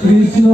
কৃষ্ণ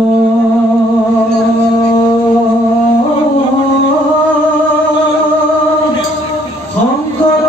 শঙ্কর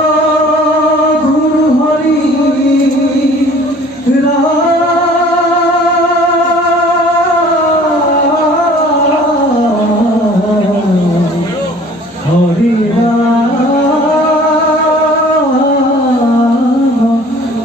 গুরু হরি হরি রাম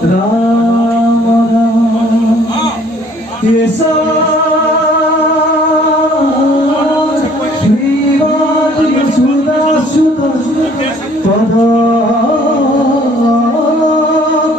রাম কেশব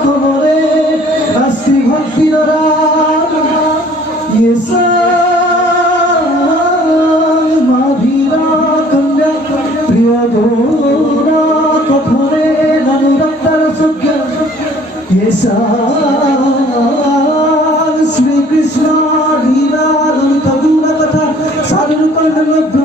খবরে আসি ভক্তির মাভিরা কন্যা প্রিয় গৌরা কথরে নানুরাত্তার সখ্য শ্রীকৃষ্ণ লীলা ললিত গুণ কথা সাধুর কর্ণলভ্য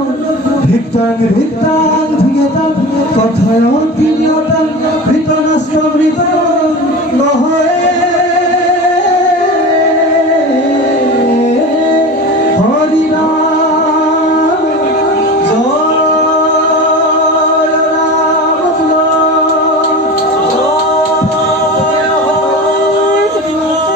ভিক্তাং ভিক্তাং ধিয়তাং কথায় প্রিয়তাং হৃতনষ্ট হৃদয়